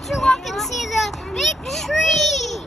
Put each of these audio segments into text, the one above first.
nature walk and see the big tree.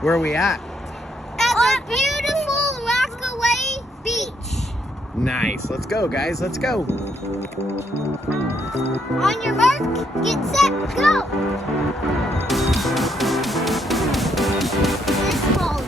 Where are we at? At the beautiful Rockaway Beach. Nice. Let's go, guys. Let's go. On your mark, get set, go. This called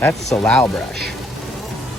That's Salal brush.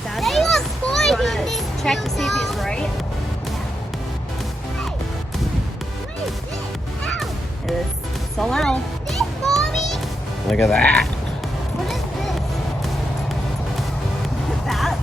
they look poison. Check to see if he's right. Hey, what is this? Ow! It is Salal. This, Mommy? Look at that. What is this? That.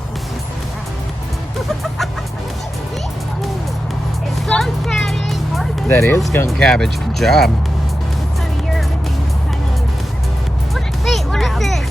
It's skunk cabbage. That is skunk cabbage. Good job. This time of year, everything's kind of. Wait, what is this?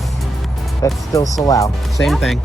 That's still Salal. Same thing.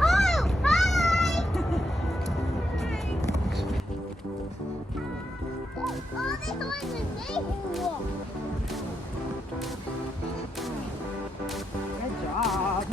Oh, hi! Oh, this one's a big one. Good job.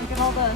Look at all the.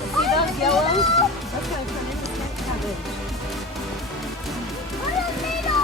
See those yellows? That's going to turn into skunk cabbage.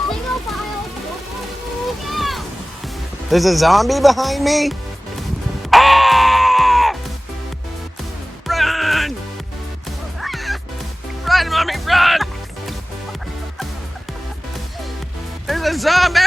Single file. Yeah. There's a zombie behind me. Ah! Run! Run, mommy, run! There's a zombie!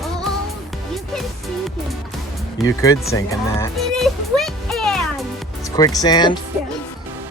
Oh, you can sink in that. You could sink in that. It is quicksand. It's quicksand. It's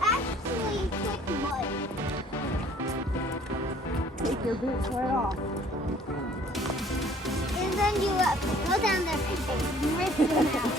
actually quick mud. Take your boots right off. And then you go down there and rip them out.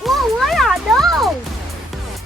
Whoa, what are those?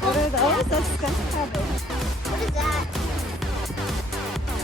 What are those? That's skunk cabbage. What is that?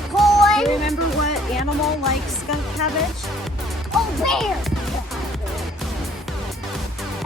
Do Corn. you remember what animal likes skunk cabbage? Oh, where?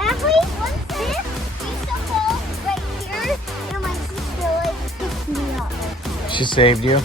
Every once this used to fall right here, and my sister like picked me up. She saved you.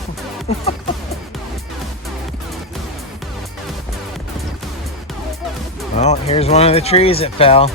Well, here's one of the trees that fell.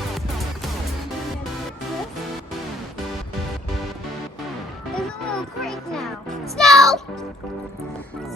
There's a little creek now. Snow!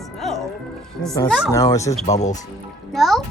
Snow. It's not snow, it's just bubbles. No?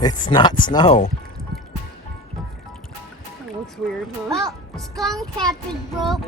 It's not snow. That looks weird, huh? Oh, skunk cabbage broke.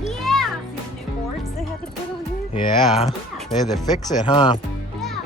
Yeah! See the new boards they had to put on here? Yeah. They had to fix it, huh? Yeah,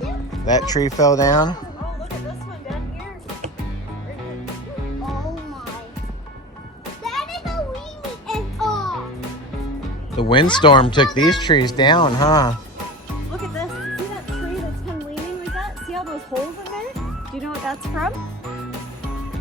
but That tree fell down. Oh, look at this one down here. oh my. That is a weenie and all. The windstorm took these trees down, huh? Look at this. See that tree that's kind of leaning like that? See all those holes in there? Do you know what that's from?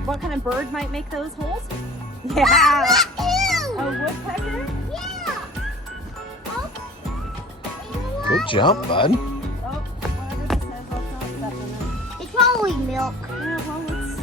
What kind of bird might make those holes? Yeah. A woodpecker? Yeah! Oh. Good jump, bud. Oh, whatever this is, I'll throw it back in there. It's probably milk. Yeah, well, it's...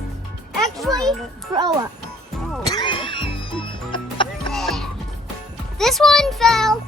Actually, throw up. Oh. This one fell.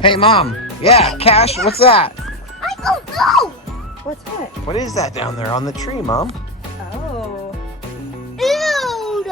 Hey, Mom. Yeah, Cash, what's that? I don't know. What's what? What is that down there on the tree, Mom? Oh. Dude.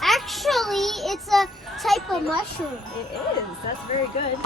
Actually, it's a type of mushroom. It is. That's very good.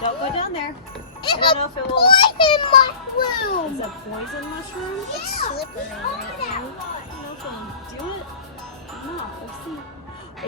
Don't go down there. It's I don't know if it will... poison mushroom. It's a poison mushroom? Yeah, slippery. I don't know if it'll do it. No, let's see.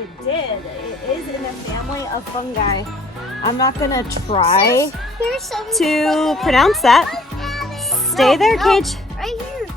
It did. It is in the family of fungi. I'm not gonna try Here's some to pronounce that. Stay there, Cage. Right here.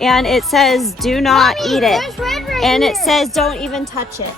And it says do not Mommy, eat it. there's red right And here. it says don't even touch it.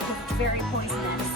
It's very poisonous.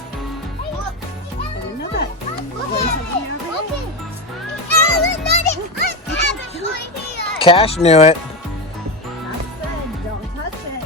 I didn't know that. Cash knew it. That's good. Don't touch it.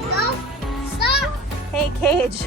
No, stop. Hey, Cage.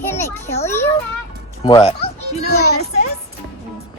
Can it kill you? What? Do you know what this is?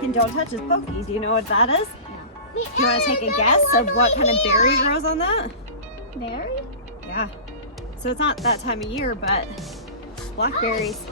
And don't touch his pokey. Do you know what that is? Do you want to take a guess of what kind of berry grows on that? Berry? Yeah. So it's not that time of year, but blackberries. Is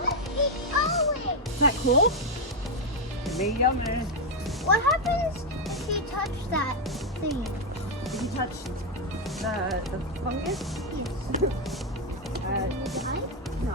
that cool? Yummy. What happens if you touch that thing? Did you touch the fungus? Yes. No.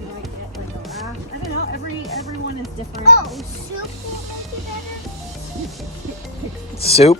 You might get like a rash. I don't know. Everyone is different. Oh, soup will make it better? Soup.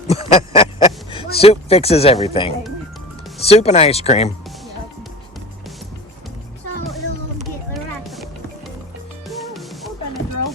Soup fixes everything. Soup and ice cream. Yep. So it'll get the rats off. Yeah, or Benadryl.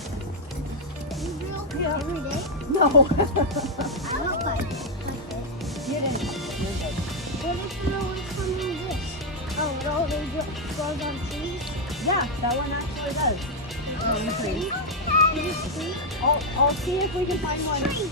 You drill Yeah. every day? No. I don't like it. You didn't. You're good. What if no one's coming this? Oh, it always grows on trees? Yeah, that one actually does. Oh, tree. Is it tree? I'll see if we can find one. Tree.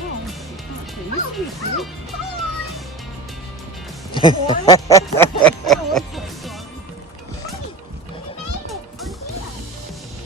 No, it's not tree. It used to be a tree. Oh, Corn? Oh, it's like corn.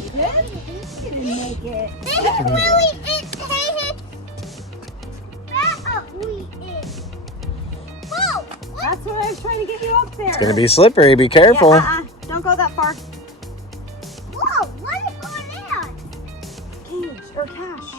You did? You didn't make it. This is really it. That up we it. Whoa! That's what I was trying to get you up there. It's gonna be slippery. Be careful. Yeah, don't go that far. Whoa! What is going on? Cage or cash.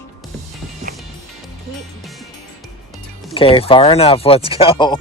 Okay, far enough. Let's go.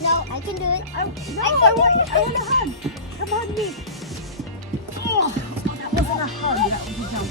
No, I can do it. I want a hug. Come on, me. Oh, that wasn't a hug. That was a jump.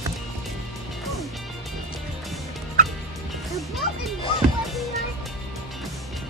The boat is not working on.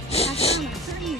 That's on the tree.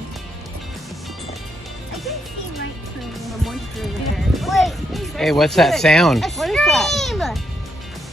I can see right through. Someone's through there. Wait, Hey, what's that sound? a What is that? stream.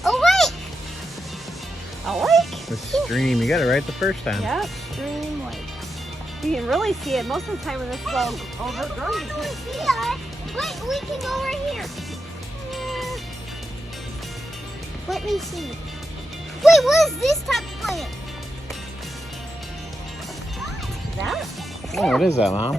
Oh wait. A lake? The stream. You got it right the first time. Yep, stream lake. You can really see it most of the time when this is all overgrown. You can't see it. Wait, we can go right here. Let me see. Wait, what is this type of plant? That? Oh, what is that, Mom?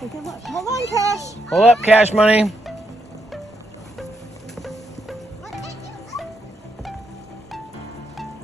Take a look. Hold on, Cash. Hold up, Cash Money.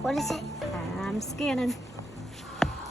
What is it? I'm scanning.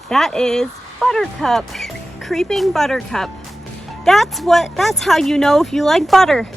That is buttercup. Creeping buttercup. That's how you know if you like butter.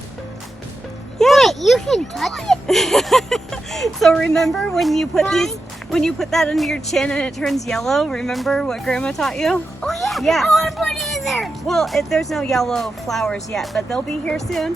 Yeah. Wait, you can touch it? So remember when you put that under your chin and it turns yellow, remember what Grandma taught you? Oh yeah. Yeah. I want to put it in there. Well, there's no yellow flowers yet, but they'll be here soon.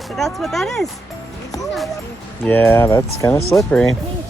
So that's what that is. Yeah, that's kind of slippery. Come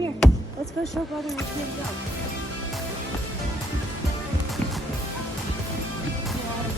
here. Let's go show Brother which way to go.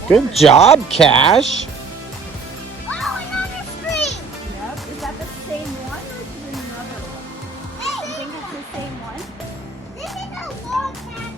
Good job, Cash. Oh, another stream. Yep. Is that the same one or is it another one? You think it's the same one? This is a log cat.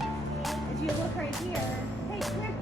If you look right here, hey, come here.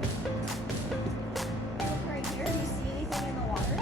Look right here. Do you see anything in the water?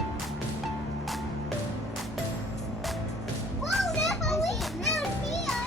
Whoa, there's a leaf down here.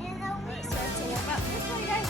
And a leaf. Starts to warm up. This way, guys.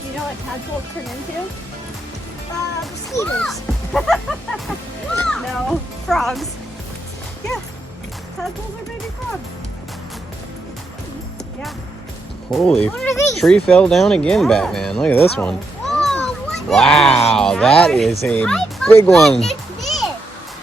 Do you know what tadpoles turn into? Mosquitoes. No, frogs. Yeah, tadpoles are baby frogs. Yeah. Holy What are these? tree fell down again, Batman. Look at this one. Whoa, what is Wow, that is a I big forgot one. this is.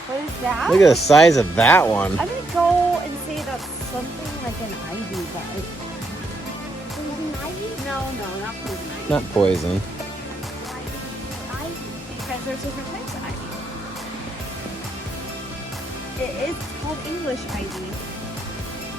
What is that? Look at the size of that one. I'm gonna go and say that's something like an ivy, but no, not poison ivy. Not poison. Because there's different types of ivy. It is called English ivy.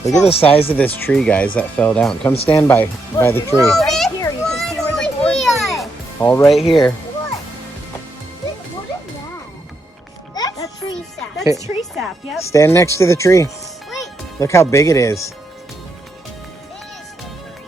Look at the size of this tree, guys, that fell down. Come stand by the tree. Right here, you can see where the boards are. All right here. What? What is that? That's tree sap. That's tree sap. Yep. Stand next to the tree. Wait, Look how big it is. it is slippery.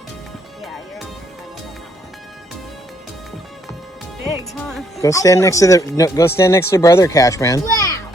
Yeah, you're on that one. big, huh? Go stand next to the. No, go stand next to brother Cash, man. Wow.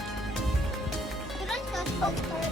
Could I touch it?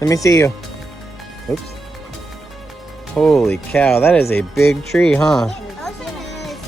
Let me see you. Oops. Holy cow, that is a big tree, huh? It also has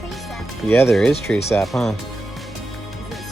tree sap. Yeah, there is tree sap, huh?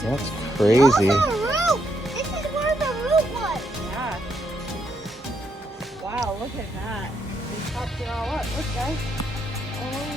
That's crazy. Also a root. This is where the root was. Yeah. Wow, look at that. They chopped it all up. Look, guys. Oh,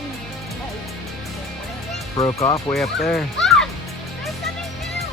nice. Broke off way up there. Oh, there's something new.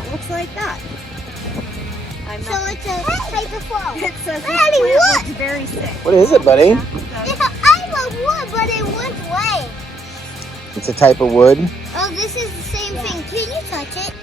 It looks like that. I'm So not. it's a type of flower. It says this Daddy, plant what? looks very sick. What is it, buddy? It's a type of wood, but it went away. It's a type of wood. Oh, this is the same thing. Can you touch it?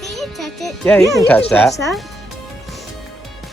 Can you touch it? Yeah, you can touch that.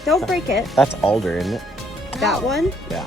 Don't break it. That's alder, isn't it? That one? Yeah.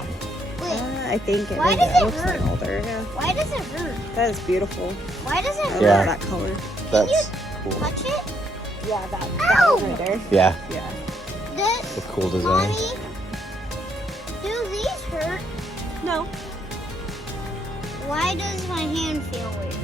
Wait, I think it Why is. does it looks hurt? like alder. Yeah. why does it hurt? That is beautiful. Why does it I hurt? Yeah. love that color. That's cool. Touch it? Yeah, that Ow! one right there. Yeah, Yeah. This, the cool design. Mommy, do these hurt? No. Why does my hand feel weird?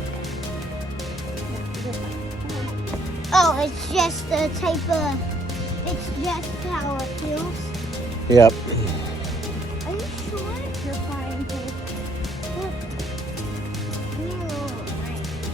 Oh, it's just the type of, it's just how it feels. Yep. Are you sure? You're fine.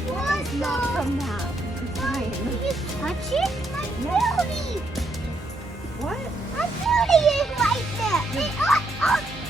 What Not the? from that. It's fine. Did you touch it? My beauty! What? My beauty is like that!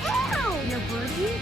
Ow! Your birdie?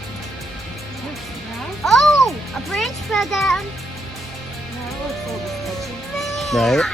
Yeah. Oh! A branch fell down. That looks a little sketchy. Right?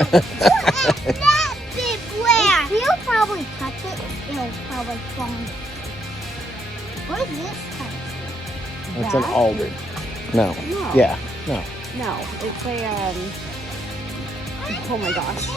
That big black. If you probably touch it, it'll probably fall. What is this kind of It's an That? alder. No. No. Yeah. No. No, it's a, oh my gosh.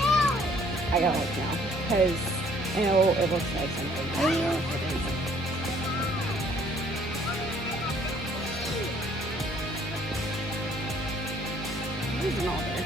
I gotta look now, because I know it looks like something. I don't know if it is. It is an alder.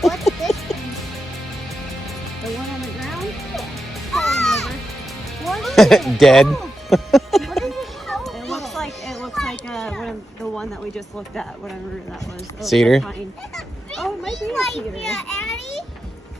What's this one? The one on the ground? Ah! What is it? Dead. Oh. What is it called? It looks like the one that we just looked at, whatever that was. Oh, Cedar? pine. Oh, it might be a Right cedar. here, Addie.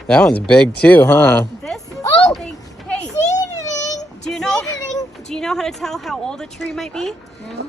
That one's big too, huh? This is Oh! something. Hey, Seedling. do you know? Seedling. Do you know how to tell how old a tree might be? No.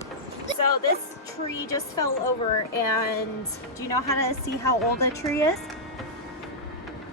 So this tree just fell over, and do you know how to see how old a tree is?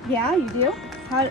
Yeah, you do. How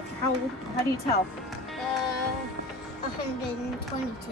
do you tell? 122.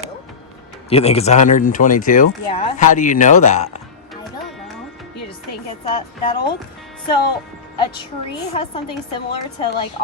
You think it's 122? Yeah. How do you know that? I don't know. You just think it's that old? So a tree has something similar to like to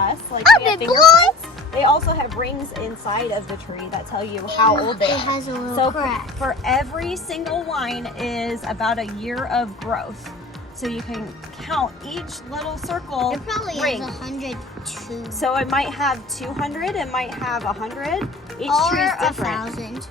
us. Like Oh, we have big fingerprints. They also have rings inside of the tree that tell you how old they It are. has a little So crack. for every single line is about a year of growth. So you can count each little circle It probably ring. is 102. So it might have 200, it might have 100. Each or tree is 1,000. different.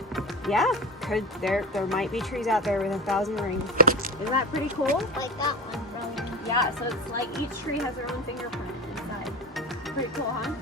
Yeah, there might be trees out there with 1,000 rings. Isn't that pretty cool? Like that one, probably. Yeah, so it's like each tree has their own fingerprint inside. Pretty cool, huh?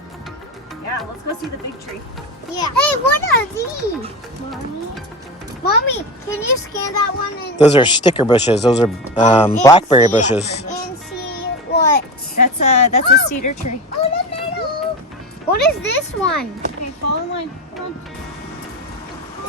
Yeah, let's go see the big tree. Yeah. Hey, what are these? Mommy? Mommy, can you scan that one and, Those are sticker bushes. Those are blackberry see- bushes. and see what? That's a cedar tree. Oh, the middle. What is this one? Okay, fall in line. Come on.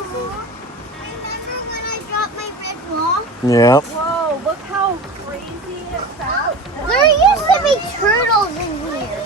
Remember when I dropped my red ball? Yep. Whoa, look how crazy and fast. There used to be turtles in here.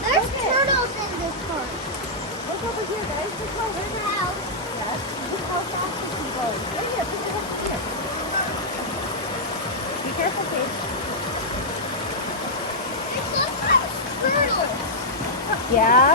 There's turtles in this park. Look over here, guys. This one. There's a house. Yes. Look how fast this is going. Right here, pick it up here. Be careful, Kate. There's some kind of turtle. Yeah?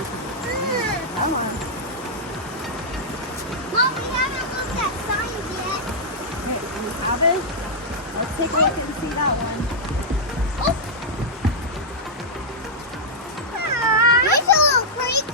Come on. Mom, we haven't looked at signs yet. Okay, we have it. Let's take a look and see that one. There's a little creek.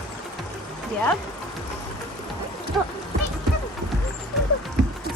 Yep.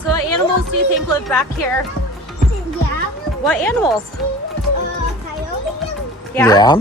So what animals do you think live back here? Yeah. What animals? Yeah.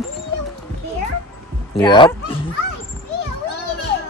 Bear? Yep. Hey, Theo, eat it.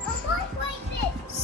A lot like this.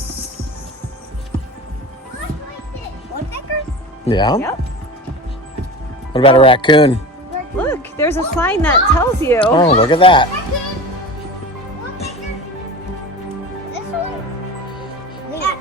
A lot like this. Woodpeckers? Yeah. Yep. What about a raccoon? Look, there's a sign that tells you. Oh, look at that. Raccoon. Woodpecker. This one? Yeah.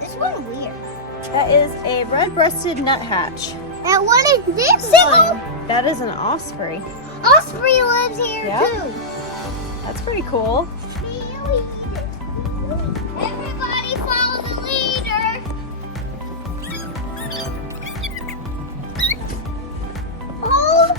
This one weird. That is a red-breasted nuthatch. And what is this one? That is an osprey. Osprey lives here Yeah. too. That's pretty cool. Everybody follow the leader. Oh!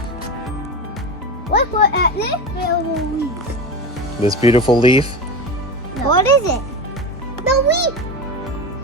What at this little leaf? This beautiful leaf. What is it? The leaf.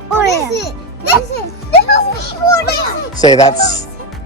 What is it? This is the leaf. What is it?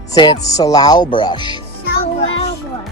Say it's salal brush. Salvador.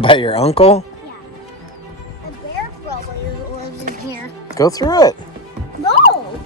By your uncle? Yeah. A bear probably lives in here. Go through it. No,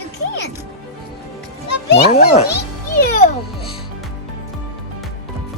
you can't. The bear Why not? will eat you.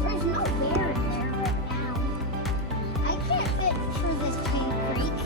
There's no bear in there right now. I can't fit through this cave creek.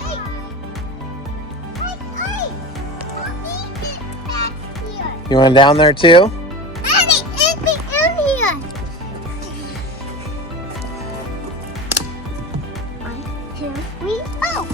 Hey! Hey! Stop eating back here. You went down there too? Annie, in here. 1, 2, 3, oh!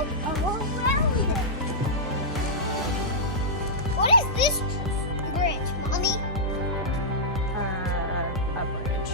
It's all around it. What is this bridge, Mommy? A bridge.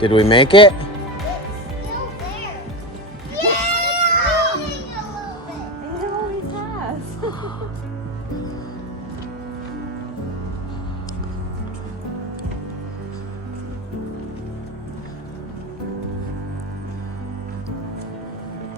Did we make it? It's still there. Yeah! It's a little bit. It always has.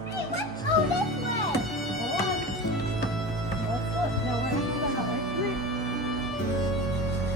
Hey, let's go this way.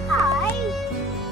Hi.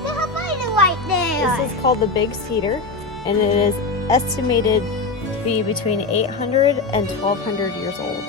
There's a spider right there. This is called the Big Cedar, and it is estimated to be between 800 and 1,200 years old,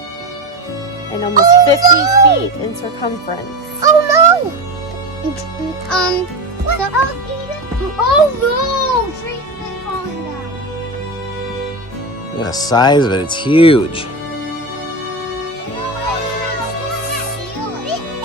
and almost 50 feet in circumference. Oh no! Oh no! Trees been falling down. Yeah, the size of it, it's huge. Big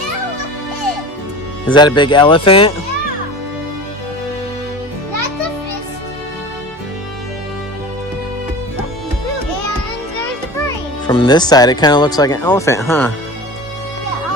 elephant. Is that a big elephant? Yeah. That's a fist. And there's the brain. From this side, it kind of looks like an elephant, huh? Yeah.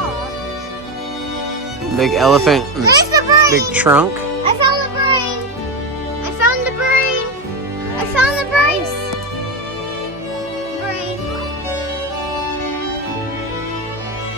Big elephant, and There's the brain. big trunk. I found the brain. I found the brain. I found the brain. Brain.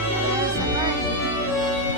There's the brain.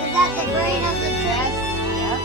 Is that the brain of the dress? Yep.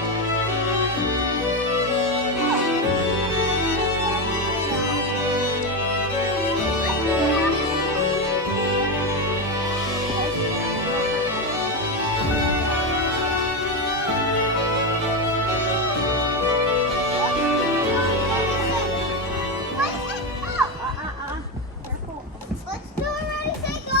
Let's do it. Ready, set, go.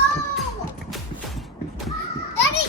Daddy.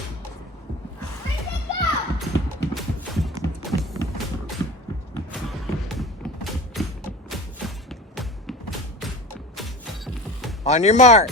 Ready, set, go. On your mark.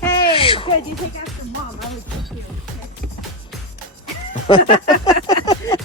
Hey, good. You take after Mom. I was just here.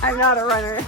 I'm not a runner.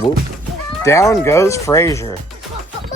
Whoop. No. Down goes Fraser. Mom!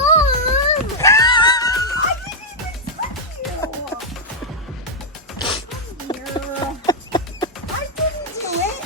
I didn't do it.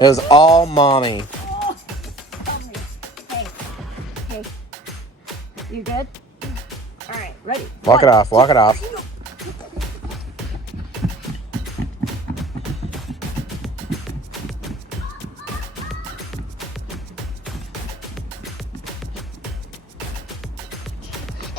It was all mommy. Oh, hey, hey, you good? All right, ready? Walk it off. Walk it off.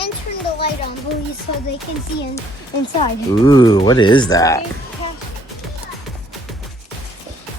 And turn the light on, please, so they can see inside. Ooh, what is that?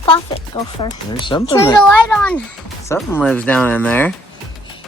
Faucet, go first. There's something Turn the that light on. something lives down in there.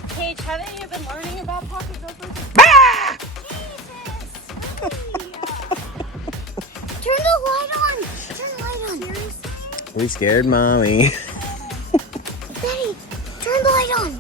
Paige, haven't you been learning about pocket gophers? Turn the light on. Turn the light on. We scared mommy. Betty, turn the light on.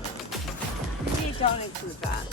You don't include that.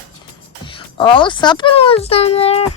Oh, something was down there.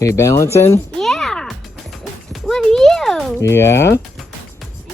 You balancing? Yeah. With you. Yeah.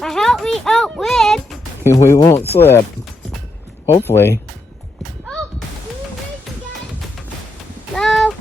I help me out with. We won't slip. Hopefully. Oh, no.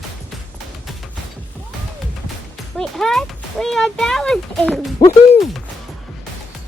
Wait, hi. We are balancing. Woohoo!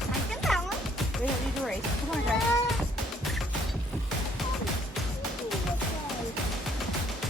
I can balance. We don't need to race. Come on, guys.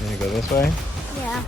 You gonna go this way? Yeah.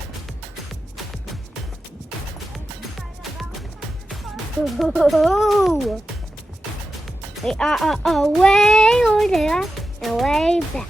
We are away over there and way back.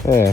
Okay.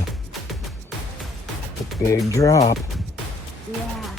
A big drop. Yeah.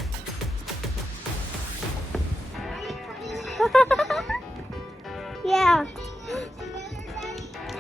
Yeah.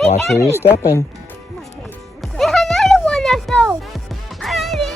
Watch where you're stepping. Come on, Paige. There's another one that's low. Eddie.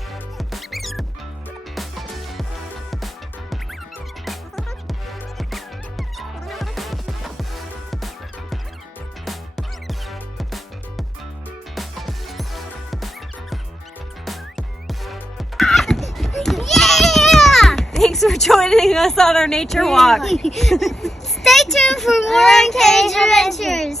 Yeah! Thanks for joining us on our nature walk. Stay tuned for more UnCaged Adventures.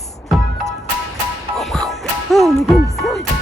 Oh my goodness.